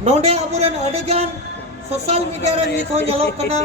नोडे अबुरेन अडिगान social media रे नित हो जलोक कना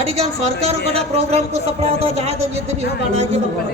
अडिगान सरकार कड़ा प्रोग्राम को सपराव दा जहां दो नित भी हो बाना के बकड़ा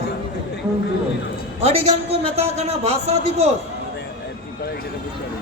अडिगान को मेता कना भाषा दिवस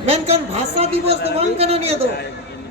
मेनकन भाषा दिवस तो बांग कना निया दो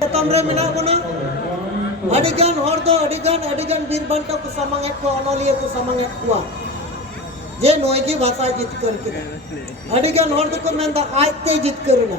तमरे मेना बना अडिगान हर दो अडिगान बीरबंटा को समंगे को अनोलिया को समंगे को जे नोय की भाषा जीत कर के अडिगान हर दो को मेंदा आयते जीत करना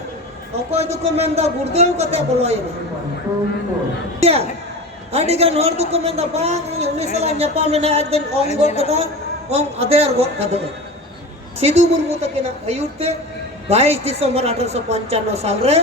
अकोय दो को मेंदा गुरदेव कते बोलोय क्या अडिगान हर दो को मेंदा बांग उनी सला न्यापा मेना एकदम ओंगो कदा ओंग अदेर गो कदा सिद्धू मुर्मू तकिना अयुते 22 दिसंबर 1895 साल रे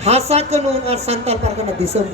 भाषा कानून और संताल परगना दिसम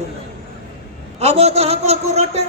अब को रोटे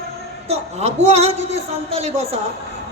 तो अब जुदी संताली भाषा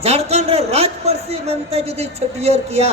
झारखंड रे राज परसी मनते जुदी छटियर किया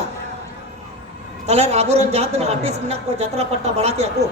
तले आबुरन जहां आर्टिस्ट मेना को यात्रा पट्टा बड़ा किया को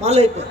माले पे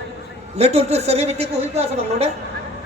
लेटू लेटू सेलिब्रिटी को हुई सब नोडे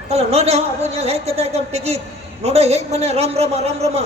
तले नोडे हो अब नेल हे केते एकदम टिकिट नोडे हे माने राम रमा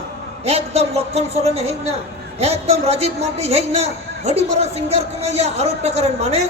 एकदम लखन सोरेन हे ना एकदम राजीव मार्टी हे ना हडी मरा सिंगर को या आरोप टकरन माने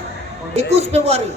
21 फेब्रुआरी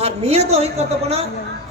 और निये दो ही कत बना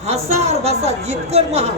भाषा और भाषा जीतकर महा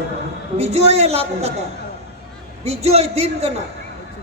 विजय लाभ कता विजय दिन कना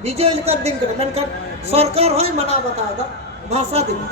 विजय लिखा दिन कना मेनकन सरकार होय मना बताएगा भाषा दिन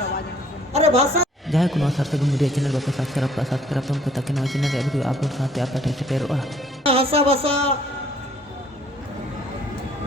अरे भाषा जहाँ को सार्थक मीडिया चैनल बापे सब्सक्राइब तुम को ताकि नवा चैनल रे वीडियो अपलोड साथे आपका सेटेरोआ भाषा भाषा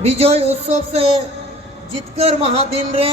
विजय उत्सव से जीतकर महादिन रे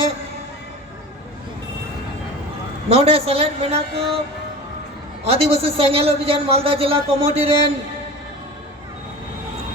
नोडे सेलेक्ट मेना को आदिवासी संगेल अभियान मालदा जिला कमिटी रेन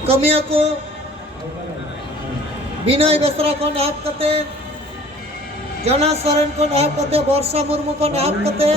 कमिया को विनय बेसरा को नाप कते जना सरन को नाप कते वर्षा मुर्मू को नाप कते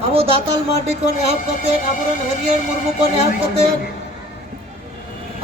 अब दाताल मार्डी को नाप कते अबरन हरियर मुर्मू को नाप कते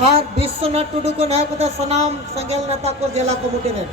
और विश्वनाथ टुडू को नाप कते सनाम संगेल नेता को जिला कमिटी रेन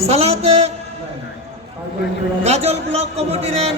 सलाते गाजल ब्लॉक कमिटी रेन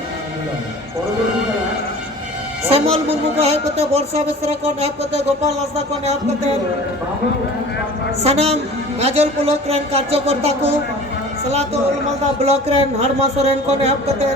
सेमल मुर्मू को है कते वर्षा बेसरा को नाप कते गोपाल हांसदा को नाप कते सनाम गाजल ब्लॉक रेन कार्यकर्ता को सलातो उलमलदा ब्लॉक रेन हरमा सोरेन को नाप कते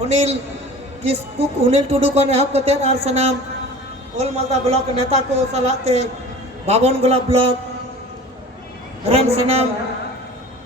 अनिल टुडू को नाप कते और सनाम उलमलदा ब्लॉक नेता को सलाते बाबनगोला ब्लॉक रेन सनाम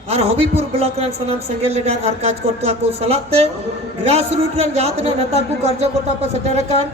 और हबीपुर ब्लॉक रेन सनाम सिंगल लीडर और कार्यकर्ता को सलाते ग्रास रूट रेन जहां तना नेता को कार्यकर्ता पर सेटरकान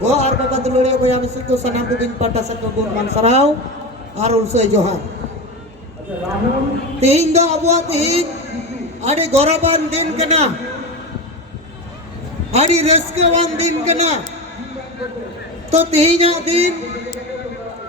गो और बाबा दुलड़िया को याम सितो सनाम को बिन पाटा से को गुण मान सराव और उनसे जोहार तीन दो अबुआ तीन आड़ी गौरवान दिन कना आड़ी रस्कवान दिन कना तो तीना दिन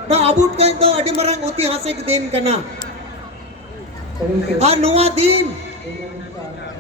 तो अबुट कहीं तो आड़ी मरंग ऐतिहासिक दिन कना और नवा दिन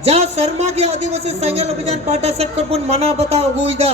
जा शर्मा के आदिवासी संगेल अभियान पाटा से करबन मना बताओ गुइदा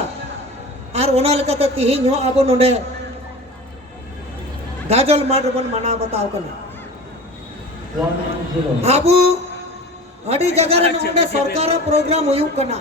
और ओना लकते तिहिन हो अब नोडे गाजल माडबन मना बताओ कना आबू अड़ी जगह रे नोडे सरकार प्रोग्राम हुयु कना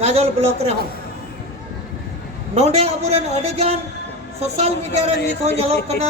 गाजल ब्लॉक रे हो नोडे अबुरेन अडिगान सोशल मीडिया रे नित हो जलोक कना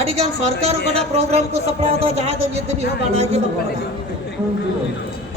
अडिगान सरकार कड़ा प्रोग्राम को सपराव दा जहां दो नित भी हो बाना के बकड़ा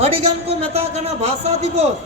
अडिगान को मेता कना भाषा दिवस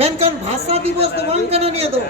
मेनकन भाषा दिवस तो बांग कना निया दो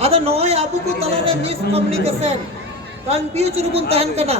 अदा नय आबू को तला रे मिस कम्युनिकेशन कंफ्यूज रुबुन तहन कना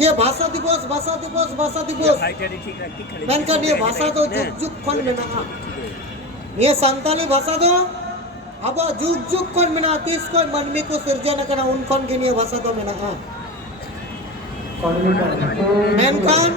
ये भाषा दिवस मेनकन ये भाषा तो जुग जुग खन मेना ये संताली भाषा दो अब जुग जुग खन मेना 30 को मनमी को सिरजन कना उन खन के लिए भाषा दो मेना मेनकन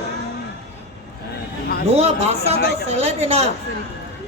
नुआ भाषा दो सेलेक्ट ना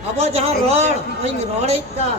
अब जहां रोड का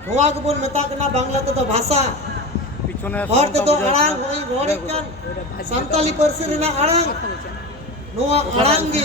नुआ को बोल मेता कना बांग्ला तो भाषा और तो अड़ांग होई रोड का संताली परसी रेना अड़ांग नुआ अड़ांगी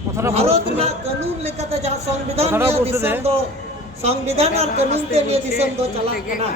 भारत ना कानून लेकते जहां संविधान ने दिसम दो संविधान और कानून ते ने दिसम दो चला कना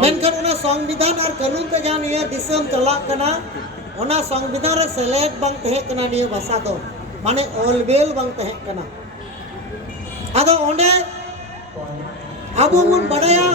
मेनकन ओना संविधान और कानून ते जहां ने दिसम चला कना ओना संविधान रे सेलेक्ट बंग तहे कना निये भाषा दो माने ऑलवेल बंग तहे कना आदो ओंडे आबो मन बडाया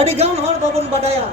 अडिगान हर बाबन बडाया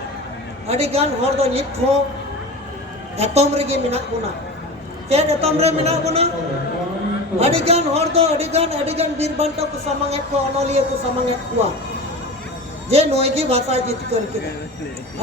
अडिगान हर दो नित हो एतम रेगी मेना बोना चेद एतम रे मेना बोना अडिगान हर दो अडिगान बीर बांटा को सामंगे को अनोलिया को सामंगे को जे नोयगी भाषा जितकर के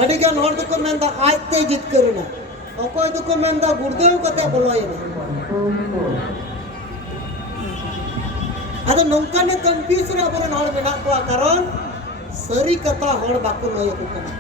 अडिगान हर दो को मेंदा आयते जितकरना अकोय दो को मेंदा गुरदेव कते बोलोयना अदो नोंकाने कंफ्यूज रे अबरन हर मेना को कारण सरी कथा हर बाको लय को कना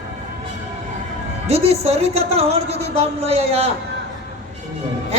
जुदी सरी कथा हर जुदी बाम लयया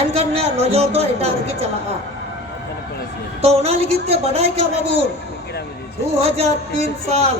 एनकन ने नजर दो एटा रगे चला तो ओना लिगित ते बड़ाई क्या बाबू 2003 साल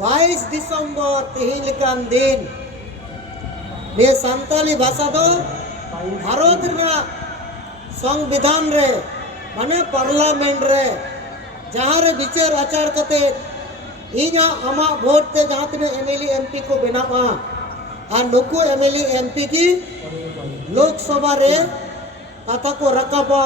22 दिसंबर तिहिल कान दिन ने संताली भाषा दो भारत रे संविधान रे माने पार्लियामेंट रे जहां रे विचार आचार कते इना आमा वोट ते जहां तने एमएलए एमपी को बनावा आ नुकु एमएलए एमपी की लोकसभा रे कथा को रकाबा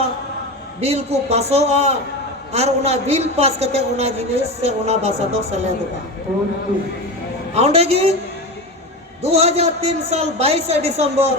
बिल को पासोआ और उना बिल पास कते उना जिनिस से उना भाषा दो सले दुबा आउंडे की 2003 साल 22 दिसंबर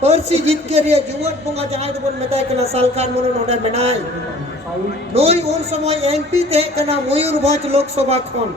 परसी जीत के रे जुवट बोंगा जहां दबन मेताय कना सालखान मन नोडे मेनाय नोई उन समय एमपी ते कना मयूरभंज लोकसभा खन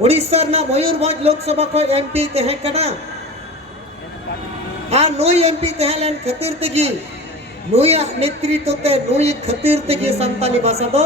उड़ीसा ना मयूरभंज लोकसभा को एमपी ते कना आ नोई एमपी तहलन खतिर तगी नोया नेतृत्व ते नोई खतिर तगी संताली भाषा दो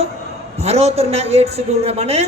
भारत रना 8 शेड्यूल रे माने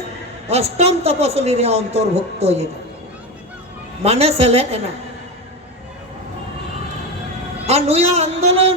अष्टम तपसली रे अंतर्भुक्त ये माने सले एना आ नोया आंदोलन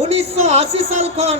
1980 साल कौन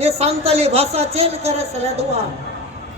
ये संताली भाषा चेल करे सले दुआ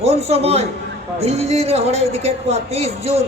उन समय दिल्ली रे होड़े दिखे को 30 जून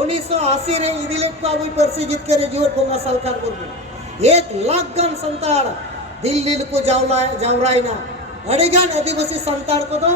1980 रे इदिलेट को अबुई परसी जीत करे जीवट बोंगा सालकार बोलबो 1 लाख गन संतार दिल्ली को जावरायना अडिगान आदिवासी संतार को दो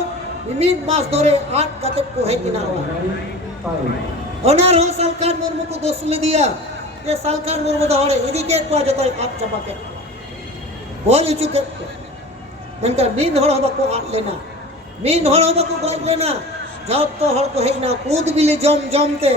मिमित मास धरे 8 कतक को है किना ओनार हो सालकार मुर्मू को दोष ले दिया ये सालकार मुर्मू दो होड़े इदिके को जतो आप चबा के बोल चुके मनका मीन होड़ बको आट लेना मीन होड़ बको गज लेना जब तो हर को हेना कूद बिली जमते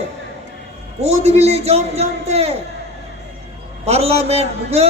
पार्लियामेंट बुगे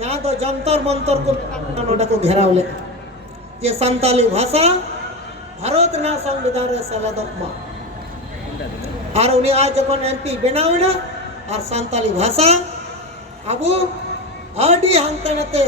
जहां तो जंतर मंतर को नोडा को घेराव ले ये संताली भाषा भारत ना संविधान रे सलेदमा और उनी आज जखन एमपी बनावना और संताली भाषा अबु आडी हांतनते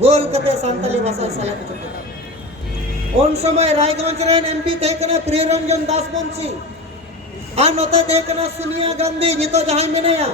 गोल कते संताली भाषा सलेद कते उन समय रायगंज रेन एमपी थे कना प्रियरंजन दास बंसी आ नोते थे कना सोनिया गांधी नितो जहां मेनेया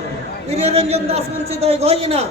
प्रियरंजन दास बंसी दय गयना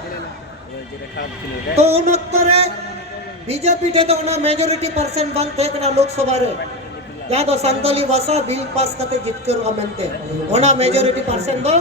तो उन अक्तरे बीजेपी थे तो ना मेजॉरिटी परसेंट बांग थे कना लोकसभा रे या तो संताली भाषा बिल पास कते जितकर अमेंते ओना मेजॉरिटी परसेंट दो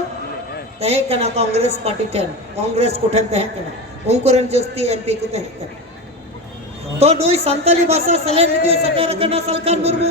थे कना कांग्रेस पार्टी टेन कांग्रेस कोठन थे कना उनकोरन जस्ती एमपी को थे कना तो दुई संताली भाषा सलेट के सटर कना सालखान मुर्मू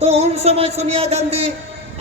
तो उन समय सोनिया गांधी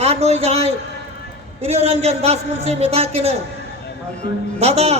आ नोई जहां प्रियरंजन दास मुंशी मेता किने दादा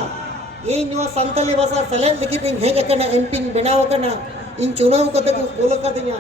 इन नो संताली भाषा सलेट लिखित इन हेज कना एमपी बनाव कना इन चुनाव कते को बोल कदिया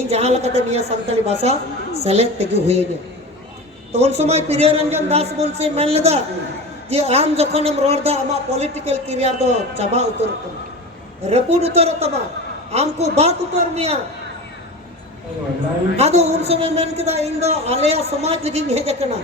इन जहां लकते निया संताली भाषा सलेट तेगु हुईने तो उन समय प्रियरंजन दास मुंशी मेन लदा जे आम जखनम रोडदा आमा पॉलिटिकल करियर दो चाबा उतर रपूड उतर तमा आमको बात उतर मिया आदो उन समय मेन कदा इन दो आलेया समाज लगी हेज कना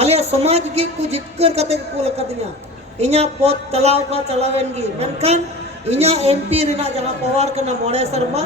आलेया समाज गी को जितकर कते को लकदिया इना पद चलाव का चलावेन गी मनखान इना एमपी रिना जहां पावर कना मोड़े शर्मा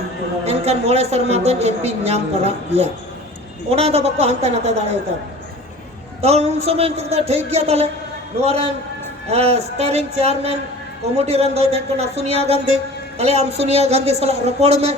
एनखान मोड़े शर्मा तो एमपी नाम करा दिया ओना दो बको हंता नता दाड़े उता तो उन समय कदा ठीक गया ताले नोरन स्टीयरिंग चेयरमैन कमिटी रन दो कना सोनिया गांधी ताले हम सोनिया गांधी सला रपोड़ में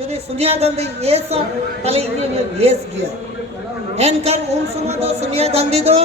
यदि सोनिया गांधी ये सब ताले इन येस गया एनखान उन समय दो सोनिया गांधी दो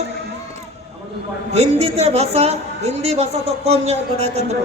हिंदी भाषा तो कम nya बड़ा कतना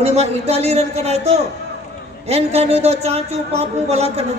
उनी मा इटाली रन कना तो एनखान दो चाचू पापू बला कना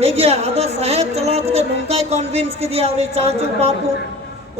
ठीक है आदो साहेब चला के नंकाय कन्विंस के दिया उनी चाचू पापू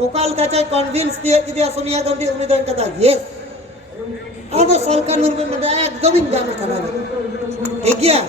ओकाल का चाय कन्विंस दिया के दिया सोनिया गांधी उनी देन कदा यस आदो सालकान मुर्मू में एकदम इन जाना करा ठीक है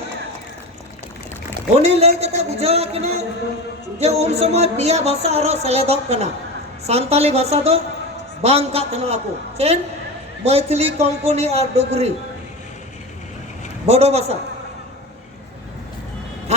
उन्हीं ले के बुझावा कना जे उन समय पिया भाषा आरो सेलेदोग कना सांताली भाषा दो बांग का कना को चेन मैथिली कोंकणी और डोगरी बोडो भाषा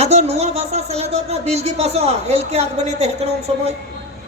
आदो नुआ भाषा सेलेदोग ना बिल की पासो एल के आगबनी ते हेकनो उन समय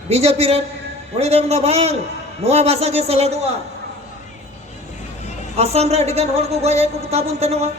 बीजेपी रे उन्हीं देम दा बांग नुआ भाषा के सेलेदोआ आसाम रे डिगन होड़ को गोय को ताबुन तनवा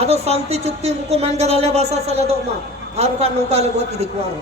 आदो शांति चुक्ति मुको मन गदाले भाषा सेलेदोग मा आर का नौका ले गोती दिखवार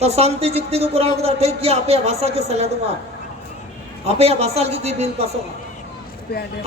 तो शांति चुक्ति को कराव कदा ठीक गया आपे भाषा के सेलेदोआ आपे भाषा की बिल पासो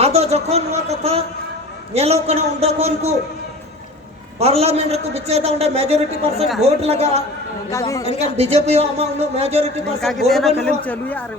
आदो जखन नुआ कथा नेलो कना उंडा कोन को पार्लियामेंट रे को बिचेदा उंडे मेजॉरिटी परसेंट वोट लगा एनकन बीजेपी आमा उन मेजॉरिटी परसेंट वोट बन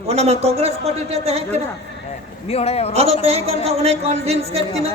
ओना में कांग्रेस पार्टी ते तहे केना आदो तहे कन का उन्हें कन्विंस कर किना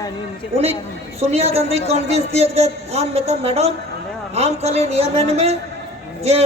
उन्हें सोनिया गांधी कन्विंस दिए दे आम मेता मैडम आम खाली नियमन में जे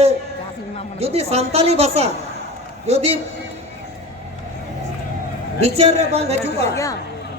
यदि सांताली भाषा यदि विचार रे बांग हजुआ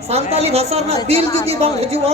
सांताली भाषा ना बिल यदि बांग हजुआ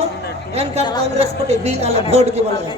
एनकन कांग्रेस पार्टी बिल आले वोट की बोले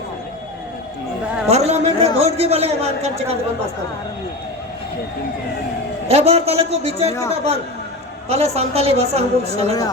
पार्लियामेंट रे वोट की बोले मान कन चिकन बन वास्तव एबार तले को विचार किदा बांग तले सांताली भाषा हम सेलेदा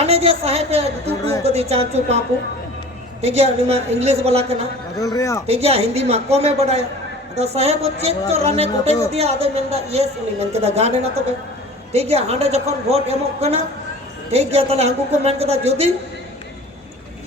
आने जे साहेब तू कदी चाचू पापू ठीक है निमा इंग्लिश वाला कना ठीक है हिंदी मा को में पढ़ाया तो साहेब चेक तो राने कोटे को दिया आदे मेंदा ये सुनी मन कदा गाने ना तो ठीक है हांडे जखन वोट एमो कना ठीक है तले हमको को मन कदा जदी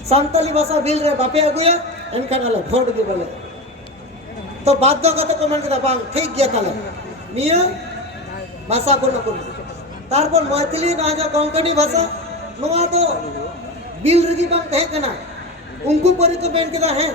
सांताली भाषा बिल रे बापे अगुया एनकन आले वोट की बोले तो बाध्य कते को मन कदा बांग ठीक गया तले निया भाषा को न को तारपर मैथिली ना जो कोंकणी भाषा नोआ तो बिल रगी बांग तहे कना उनको परि को बेन केदा है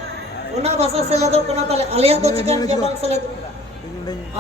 ओना भाषा सेलेदो कना ताले आलिया तो चिकन के बांग सेलेदो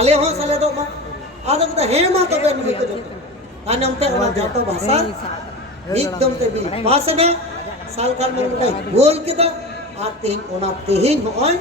आलिया हो सेलेदो मा आदम तो है मा तो बेन को जो ताने उनते ओना जातो भाषा एकदम ते बिल भाषा सालकान मुर्मू बोल केदा आ तेन ओना तेहिन होय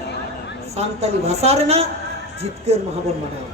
सांताली भाषा रेना जितकर महाबन मनाओ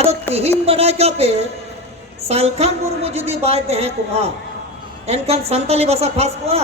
अरे तिहिन बड़ा क्या पे सालखान मुर्मू जुदी बाय तहे को एनकन सांताली भाषा पास को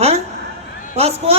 हां पास को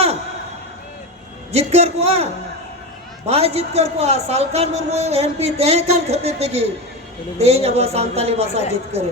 जितकर को बाय जितकर को सालखान मुर्मू एमपी तहे कन खते तेगी तेज अब सांताली भाषा जितकर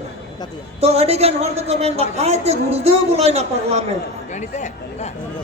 तो अडिगन होड़ को मेन दा आते गुरुदेव बुलाय ना पार्लियामेंट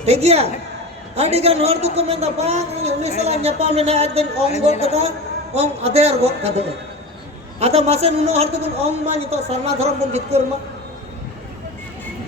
ठीक है अडिगन होड़ को मेन दा बा उनी सला न्यापा में एकदम ओंगो कदा ओंग अदेर गो कदे आदा मासे नुनो हर तो ओंग मा तो सरना धर्म बन जितकर मा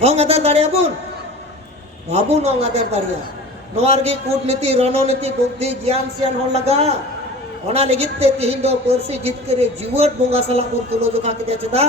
ओंग अदेर दाड़िया बुन बाबुन ओंग अदेर दाड़िया नोवार की कूटनीति रणनीति बुद्धि ज्ञान सियान होन लगा ओना लगित ते तिहिन दो परसी जितकर जीवट बोंगा सला बुन तुलो जोका के चदा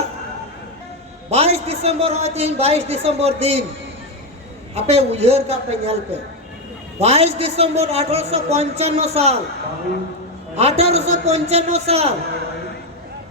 22 दिसंबर हो तिहिन 22 दिसंबर दिन आपे उयहर का पे नेल पे 22 दिसंबर 1855 साल 1855 साल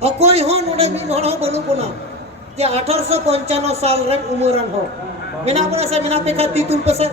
अकोई हो नोडे मिन होड़ हो बनु कोना जे 1855 साल रन उमरन हो मेना बना से मेना पे का तीतुल पे से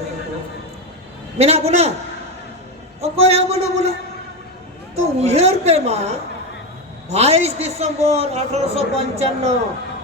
मेना बना अकोई हो बनु बोला तो उहर पे मा 22 दिसंबर 1855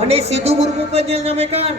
अनि सिद्धू मुर्मू पे जेल नामे कान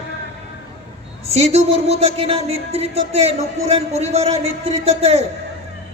सिद्धू मुर्मू तकिना नेतृत्व ते नुकुरन परिवार नेतृत्व ते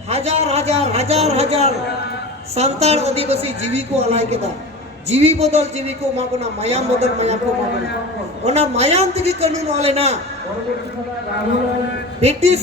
हजार हजार हजार हजार संताल आदिवासी जीवी को अलाय केदा जीवी बदल जीवी को माबना मायाम बदल मायाम को माबना ओना मायाम तकी कानून वाले ना ब्रिटिश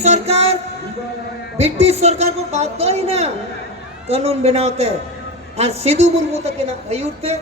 सरकार को बाध्य ही ना कानून बनाते और सिद्धू मुर्मू तकिना अयुते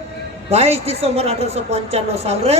22 दिसंबर 1855 साल रे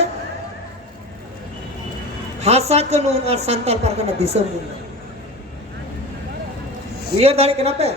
भाषा कानून और संताल परगना दिसम ये दाड़े के पे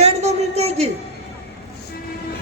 1.5 मिनट की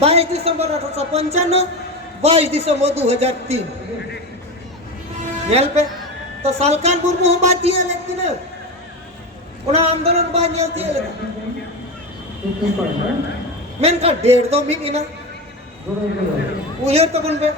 22 दिसंबर 1855 22 दिसंबर 2003 नेल पे तो सालकान मुर्मू हम बात दिए लेकिन उना आंदोलन बा नेल दिए लेकिन मेन का 1.5 मिनट ना उयहर तो बन पे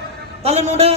ताले नोडे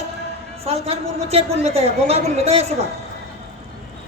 सालखान मुर्मू चेक बन मेताया बोंगा बन मेताया सबा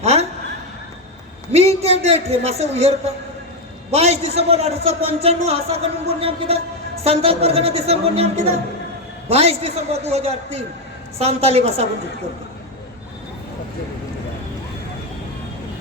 हां मी के डेट रे मासे उयहर पे 22 दिसंबर 1855 हासा कानून बन नाम किदा संताल परगना दिसम बन नाम किदा 22 दिसंबर 2003 संताली भाषा बन जितकर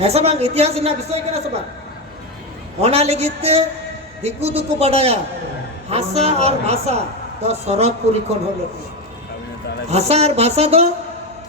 ऐसा बांग इतिहास ना विषय करना सब होना लगिते दिकु दुकु बढ़ाया भाषा और भाषा तो सरक पूरी कौन हो लटुआ भाषा और भाषा तो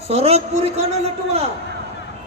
सरक पूरी कौन हो लटुआ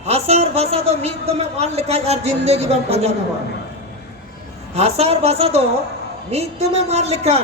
भाषा और भाषा तो मीत तो में मान लिखा यार जिंदगी बम पंजाना भाषा और भाषा तो मीत तो में मान लिखा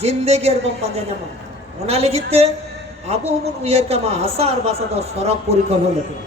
जिंदगी और बम पंजाना होना लगिते अब हम उयर का मा भाषा और भाषा तो सरक पूरी कौन हो लटुआ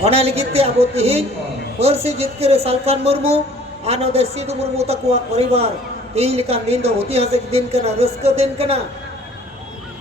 होना लगिते अब तिहिन परसी जितकर सालखान मुर्मू आनोदे सिद्धू मुर्मू तकुआ परिवार तीन का दिन दो ऐतिहासिक दिन कना रस्क दिन कना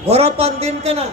गौरवपान दिन कना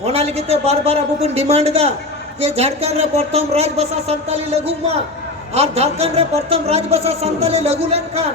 होना लगिते बार बार अब बन डिमांड दा कि झारखंड रे प्रथम राजभाषा संताली लघु मा और झारखंड रे प्रथम राजभाषा संताली लघु लेन खान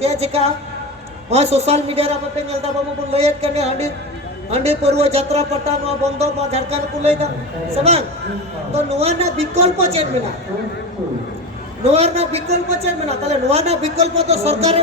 के चिका वहाँ सोशल मीडिया रे पे नेलता बाबू बन लयत कने हंडी पर्व यात्रा पट्टा नो बंदो मा झारखंड को लेदा समान तो नोवाना विकल्प चेन मेना नोवाना विकल्प चेन मेना ताले नोवाना विकल्प तो सरकार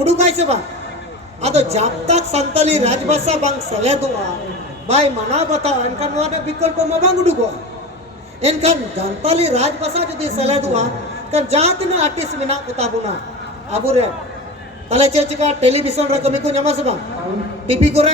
उडुकाय से बा आदो जब तक संताली राजभाषा बांग सेलेदुआ बाय मना बताओ इनका नोवाना विकल्प मा बांग उडुको इनका संताली राजभाषा जदि सेलेदुआ kan jahat na artis mena kota buna abure tale cecika television re kami ko nyama seba tv kore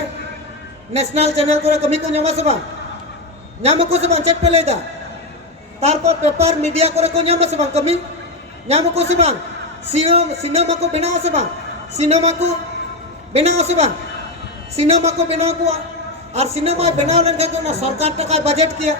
national channel kore kami ko nyama seba nyama ko seba chat pe leda tarpor paper media kore ko nyama seba kami nyama ko seba cinema ko bina seba cinema ko bina seba cinema ko bina ko और cinema बनाव लेन के ना सरकार टका budget किया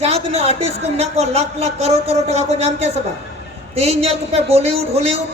जात ना artist को ना को लाख लाख करोड़ करोड़ टका को नाम के सब तीन जल पे बॉलीवुड हॉलीवुड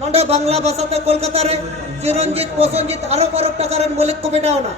नोंडे बांग्ला भाषा ते कोलकाता रे चिरंजीत पोसंजीत अरब अरब टका रन मलिक को बनाव ना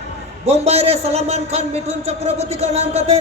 बम्बई रे सलमान खान मिथुन चक्रवर्ती का नाम कते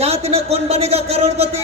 जात ना कौन बनेगा करोड़पति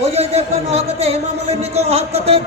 अजय देवगन अह कते हेमा मालिनी को अह कते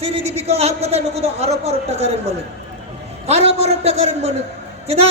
श्रीदेवी को अह कते नुकु दो अरब अरब टका रन मलिक अरब अरब टका रन मलिक चिदा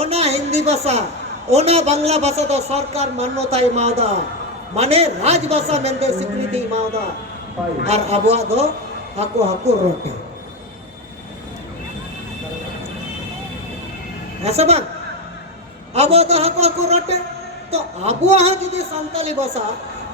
ओना हिंदी भाषा ओना बांग्ला भाषा तो सरकार मान्यता इमादा माने राजभाषा मेनते स्वीकृति इमादा और अबुआ दो हको हको रोटे ऐसा बात अबुआ दो हको हको रोटे तो अबुआ हा जुदी संताली भाषा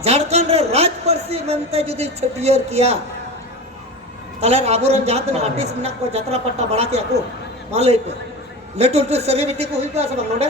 झारखंड रे राज परसी मेनते जुदी छटियर किया तले आबुरन जात ना आर्टिस्ट ना को यात्रा पट्टा बड़ा के को माले पे लटू लटू सेलिब्रिटी को हुई पास बंग नोडे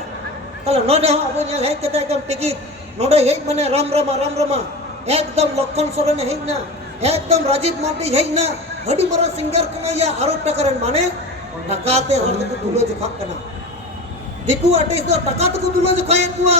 तले नोडे हो अब नेल हे कते एकदम टिकिट नोडे हे माने राम रमा एकदम लखन सोरेन हे ना एकदम राजीव मार्डी हे ना हडी बरा सिंगर कना या आरोप टकरन माने टकाते हर को दुलो जखा कना दिकु आर्टिस्ट दो टका तो दुलो जखाय कुआ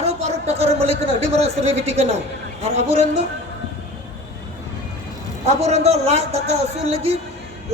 आरोप टकर मलिक ना हडी बरा सेलिब्रिटी कना और अबुरन दो लाख दका असूल लगी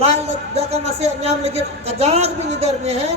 लाल दका नसे नाम लगी कजाक भी निदर में है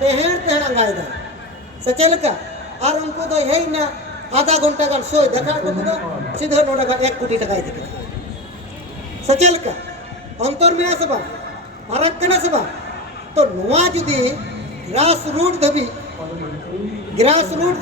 पेहर अंगायदा सचेल का और उनको तो है ना आधा घंटा का सोई देखा को तो सीधा नोड़ा का 1 कोटी टका दे सचेल का अंतर में सबा फरक कना सबा तो नोआ जुदी ग्रास रूट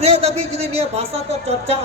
रे दबी जुदी निया भाषा तो चर्चा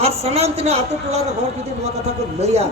और सनाम तिना आतु टोला रे हर जुदी नोआ कथा को लैया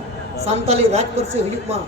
संताली राजपरसी हुयुक मा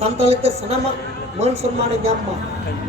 संताली ते सनामा मन सम्मान ᱧᱟᱢ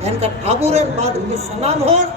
एनका आबुरे बाद में सनाम हर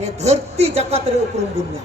ये धरती जगत रे उपरुम बुन्या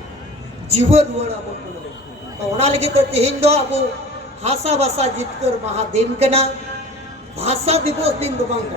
जीवन रुवाड़ा बन तो ओना लगी ते तिहिन दो अबो भाषा जितकर महा दिन कना भाषा दिवस दिन दो बांग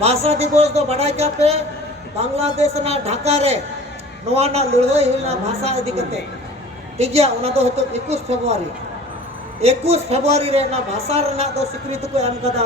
भाषा दिवस दो बड़ाई का पे बांग्लादेश ना ढाका रे नोआ ना लड़ाई हुईना भाषा इदी कते ठीक गया ओना दो तो 21 फरवरी रे ना भाषा रे ना दो स्वीकृति को एम कदा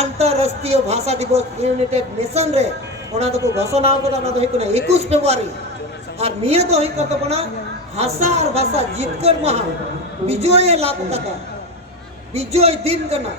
अंतरराष्ट्रीय भाषा दिवस यूनाइटेड नेशन रे ओना तो घोषणा कदा ना दो 21 फरवरी और निये दो ही कत बना भाषा और भाषा जितकर महा विजय लाभ कता विजय दिन कना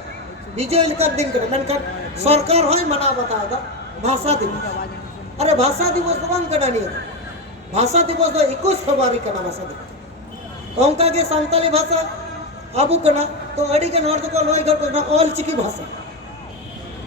विजय लेकर दिन कना मेनका सरकार होय मना बतादा भाषा दिवस अरे भाषा दिवस तो बांग कना नहीं भाषा दिवस तो 21 फरवरी कना भाषा दिवस तो उनका के संताली भाषा अबु कना तो अड़ी के नोर को लोई घर को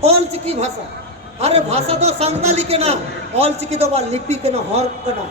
ऑल चिकी भाषा अरे भाषा तो संताली के ना ऑल चिकी तो बा लिपि के ना हर कना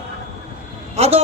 आदो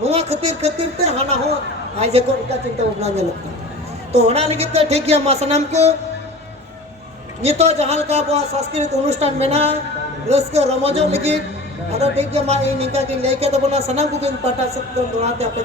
नोआ खातिर ते हाना हो आज को का चिंता उठना लगता तो होना लगी तो ठीक है मासनाम को नितो जहाँ का अब सांस्कृतिक अनुष्ठान मेना रस्के रमजो लगी अदा ठीक है मा इन निका की लेके तो बोला सना को बिन पाटा से तो दोनाते आपे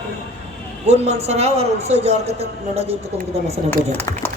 गुण मान सराव और उससे जोर के तक नोड़ा की तो कम कितना मसला को जा